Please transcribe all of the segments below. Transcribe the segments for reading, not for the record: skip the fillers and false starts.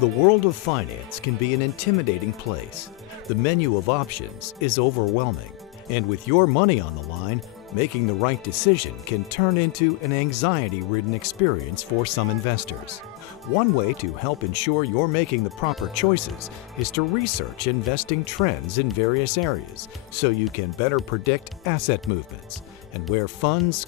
The world of finance can be an intimidating place. The menu of options is overwhelming. And with your money on the line, making the right decision can turn into an anxiety-ridden experience for some investors. One way to help ensure you're making the proper choices is to research investing trends in various areas so you can better predict asset movements and where funds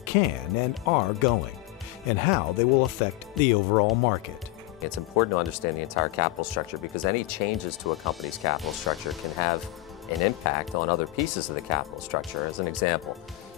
can and are going, and how they will affect the overall market. It's important to understand the entire capital structure because any changes to a company's capital structure can have an impact on other pieces of the capital structure. As an example,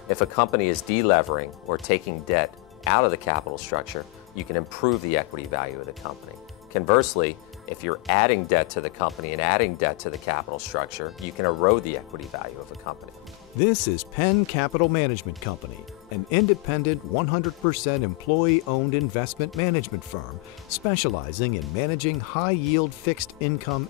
if a company is delevering or taking debt out of the capital structure, you can improve the equity value of the company. Conversely, if you're adding debt to the company and adding debt to the capital structure, you can erode the equity value of a company. This is Penn Capital Management Company, an independent 100% employee-owned investment management firm specializing in managing high-yield fixed income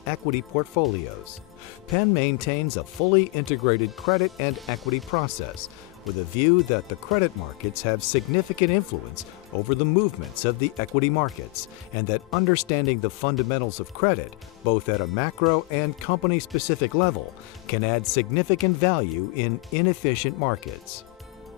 equity portfolios. Penn maintains a fully integrated credit and equity process with a view that the credit markets have significant influence over the movements of the equity markets, and that understanding the fundamentals of credit, both at a macro and company-specific level, can add significant value in inefficient markets.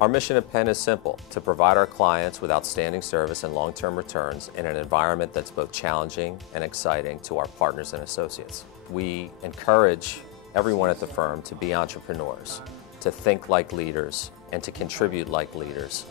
Our mission at Penn is simple: to provide our clients with outstanding service and long-term returns in an environment that's both challenging and exciting to our partners and associates. We encourage everyone at the firm to be entrepreneurs, to think like leaders, and to contribute like leaders.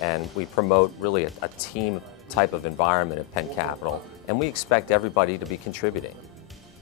And we promote really a team type of environment at Penn Capital, and we expect everybody to be contributing.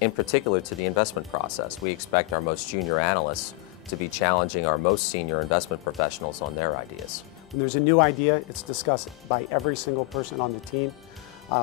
In particular to the investment process, we expect our most junior analysts to be challenging our most senior investment professionals on their ideas. When there's a new idea, it's discussed by every single person on the team.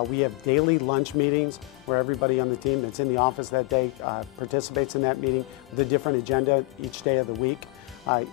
We have daily lunch meetings where everybody on the team that's in the office that day participates in that meeting with a different agenda each day of the week.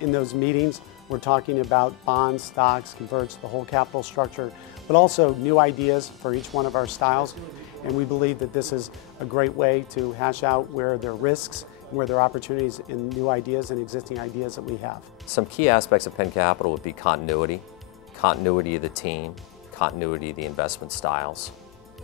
In those meetings, we're talking about bonds, stocks, converts, the whole capital structure, but also new ideas for each one of our styles. And we believe that this is a great way to hash out where there are risks and where there are opportunities in new ideas and existing ideas that we have. Some key aspects of Penn Capital would be continuity of the team, continuity of the investment styles,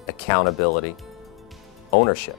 accountability, ownership.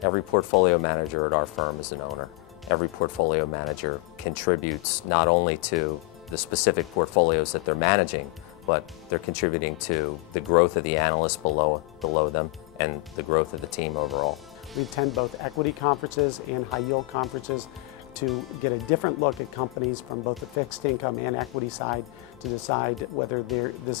Every portfolio manager at our firm is an owner. Every portfolio manager contributes not only to the specific portfolios that they're managing, but they're contributing to the growth of the analysts below them and the growth of the team overall. We attend both equity conferences and high yield conferences to get a different look at companies from both the fixed income and equity side to decide whether this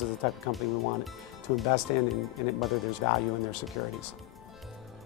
is the type of company we want to invest in and whether there's value in their securities.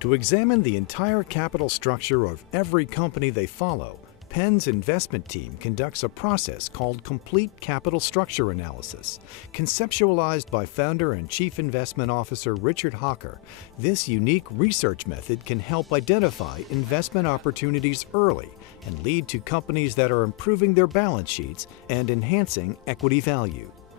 To examine the entire capital structure of every company they follow, Penn's investment team conducts a process called Complete Capital Structure Analysis. Conceptualized by founder and Chief Investment Officer Richard Hocker, this unique research method can help identify investment opportunities early and lead to companies that are improving their balance sheets and enhancing equity value.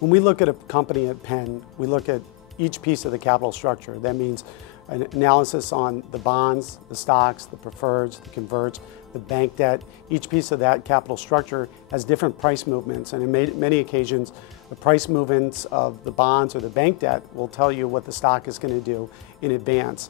When we look at a company at Penn, we look at each piece of the capital structure. That means an analysis on the bonds, the stocks, the preferreds, the converts, the bank debt. Each piece of that capital structure has different price movements, and in many occasions, the price movements of the bonds or the bank debt will tell you what the stock is going to do in advance.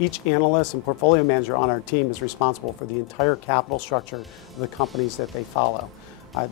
Each analyst and portfolio manager on our team is responsible for the entire capital structure of the companies that they follow.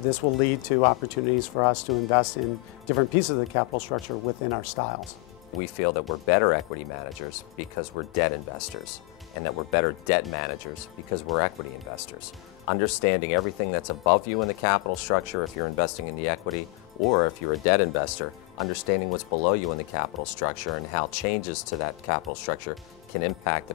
This will lead to opportunities for us to invest in different pieces of the capital structure within our styles. We feel that we're better equity managers because we're debt investors, and that we're better debt managers because we're equity investors. Understanding everything that's above you in the capital structure if you're investing in the equity, or if you're a debt investor, understanding what's below you in the capital structure and how changes to that capital structure can impact the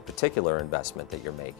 particular investment that you're making.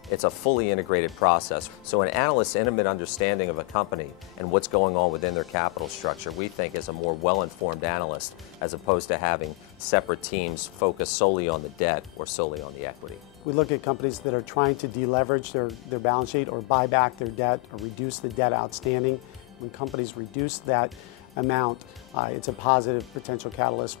It's a fully integrated process, so an analyst's intimate understanding of a company and what's going on within their capital structure, we think, is a more well-informed analyst as opposed to having separate teams focus solely on the debt or solely on the equity. We look at companies that are trying to deleverage their balance sheet or buy back their debt or reduce the debt outstanding. When companies reduce that amount, it's a positive potential catalyst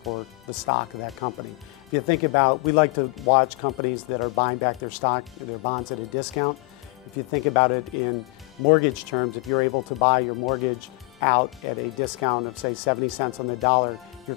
for the stock of that company. If you think about, we like to watch companies that are buying back their stock, their bonds at a discount. If you think about it in mortgage terms, if you're able to buy your mortgage out at a discount of, say, 70 cents on the dollar, you're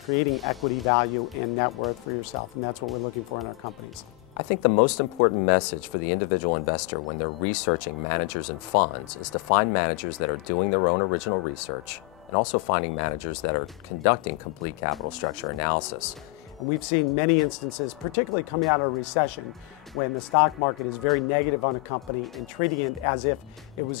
creating equity value and net worth for yourself, and that's what we're looking for in our companies. I think the most important message for the individual investor when they're researching managers and funds is to find managers that are doing their own original research and also finding managers that are conducting complete capital structure analysis. And we've seen many instances, particularly coming out of a recession, when the stock market is very negative on a company and treating it as if it was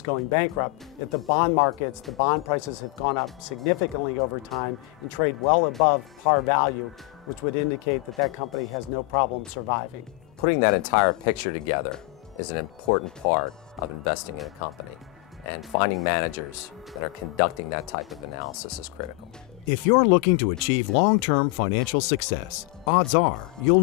going bankrupt. At the bond markets, the bond prices have gone up significantly over time and trade well above par value, which would indicate that that company has no problem surviving. Putting that entire picture together is an important part of investing in a company, and finding managers that are conducting that type of analysis is critical. If you're looking to achieve long-term financial success, odds are you'll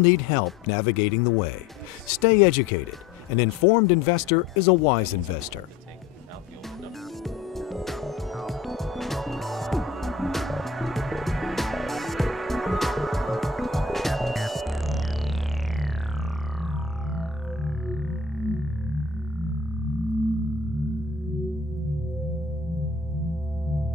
need help navigating the way. Stay educated. An informed investor is a wise investor.